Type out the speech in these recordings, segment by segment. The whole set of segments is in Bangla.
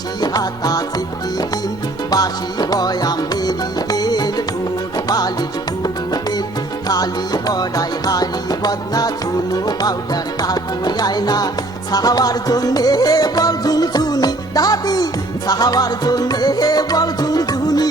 তুলসী হাতা ছিটি দিন বাসি বয়াম হেরিকেন ঠোঁট পালিশ গুরু পেন থালি কড়াই হাড়ি বদনা চুনো পাউডার কাকুই আয়না সাহাবার জন্যে বল ঝুনঝুনি দাদি সাহাবার জন্যে বল ঝুনঝুনি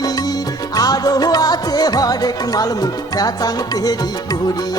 আরো আছে হরেক মালমু পেঁচাং পেরি ঘুরি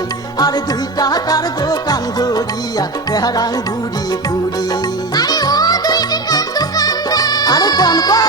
আর 2 টাকার দোকান জড়িয়া বেহারান ঘুরি ঘুরি আরে কোন কোন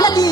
নাকি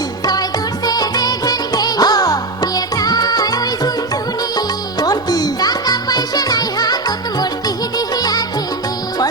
কোন কি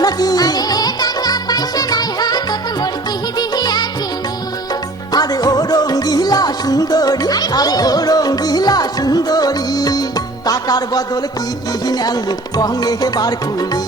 নাকি আরে ও রঙ্গিলা সুন্দরী আরে ও রঙ্গিলা সুন্দরী টাকার বদল কি কি নেলু কহঙ্গে হেবার কুলি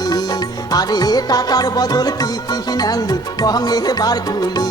আরে টাকার বদল কি কি নেলু কহঙ্গে হেবার কুলি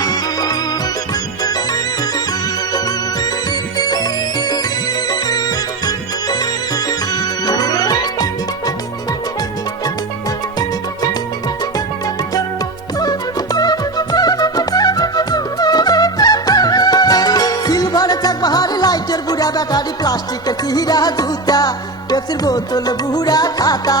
লাইটের বুড়া ব্যাটারি প্লাস্টিকের চিহিরা জুতা পেপসির বোতল বুড়া খাতা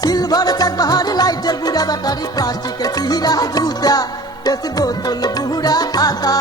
সিলভার চাক বাহারি লাইটের বুড়া ব্যাটারি প্লাস্টিকের চিহিরা জুতা পেপসির বোতল বুড়া খাতা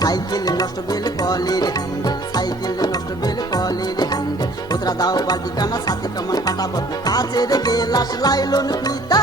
সাইকেল নষ্ট বেল কলের হ্যান্ডেল সাইকেল নষ্ট বেল কলের হ্যান্ডেল ওতরা দাও বালতি কানা সাথে কেমন ফাটা বদনা কাচের গেলাস লাইলন পিতা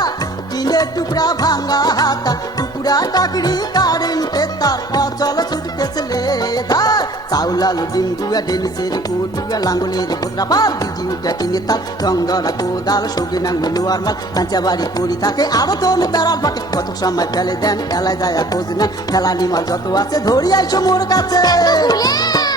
টিনের টুকরা ভাঙা হাতা টুকরা টাকড়ি কারেন্টের তার অচল ছুটকেছ লেদার চাউলালু ডিম দুয়া ডেনিসের কুটুয়া লাঙ্গলের ভদ্রা পাল বিজি উঠা টিঙে তাল রংধরা কোদাল সবজি নাঙ্গ লোয়ার মাল কাঁচা বাড়ি পড়ি থাকে আরো তোর বেড়ার পাকে কত সময় ফেলে দেন খেলায় যায় খোঁজ না খেলা নিমাল যত আছে ধরি আইসো মোর কাছে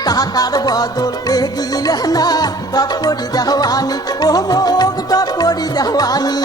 টাকার বদল এগিলে না টপ করি দেওয়ানি ও মুখ টপ করি দেওয়ানি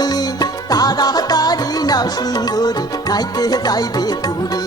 তাড়াতাড়ি নাও সুন্দরী নাইতে যাইবে পুরী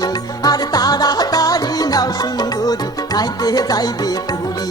আর তাড়াতাড়ি নাও সুন্দরী নাইতে যাইবে পুরী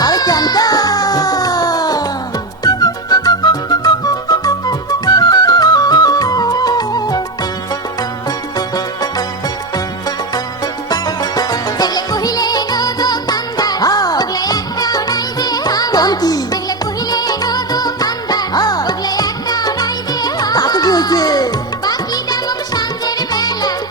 আরে কেন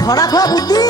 ধরা খোয়া বুদ্ধি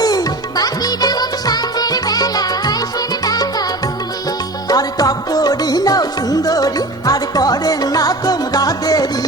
আর টপ করি নাও সুন্দরী আর করেন না তোমরা দেরি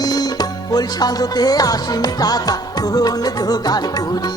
বল সাঁজতে 80 টাকা কোন জোগাড় করি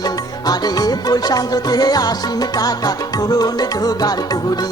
আরে বল সাঁজতে 80 টাকা কোন জোগাড় করি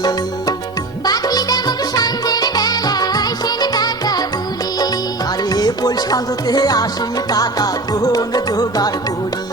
আরে বল সাঁজতে 80 টাকা কোন জোগাড় করি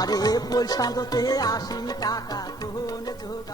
আরে বল সাঁজতে 80 টাকা কোন জোগাড়